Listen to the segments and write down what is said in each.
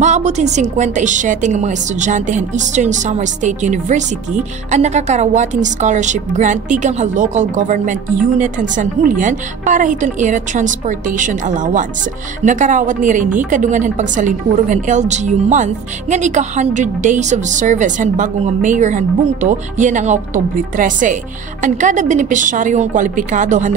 Maabot hin 57 ng mga estudyante han Eastern Samar State University ang nakakarawating scholarship grant tigang ha local government unit han San Julian para hiton era transportation allowance. Nakarawat ni Rene kadungan han pagsalinurog han LGU month ngan ika 100 days of service han bago nga mayor han Bungto yan ang Oktubre 13. Ang kada benepisyaryo ang kwalipikado han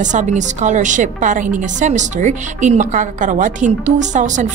nasabing scholarship para hini nga semester in makakakarawat hin 2,500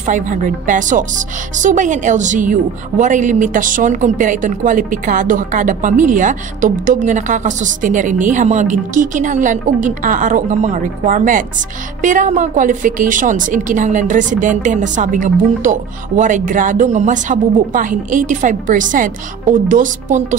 pesos. Subay han LGU, waray limitasyon kung pira iton kwalipikado ha kada pamilya, tubtob nga nakakasustener ini ha mga ginkikinahanglan o ginaaro nga mga requirements. Pira ang mga qualifications in kinahanglan residente na sabi nga Bungto, waray grado nga mas habubo pahin 85% o 2.5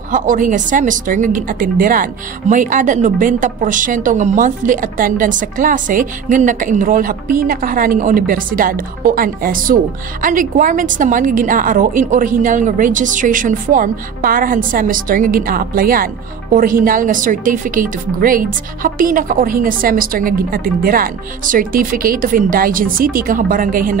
ha orhi nga semester nga ginatenderan. May ada 90% nga monthly attendance sa klase nga naka-enroll ha pinakaharaning universidad o an ESU. Ang requirements naman nga ginaaro in original nga registration form para han semester nga gina-applyan, original nga certificate of grades ha pinaka-orhi nga semester nga ginatenderan, certificate of indigency ti kang barangay han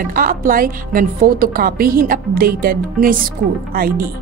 nag-a-apply ngan photocopy hin updated nga school ID.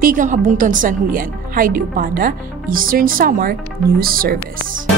Tigang Habungton San Julian, Heidi Upada, Eastern Samar News Service.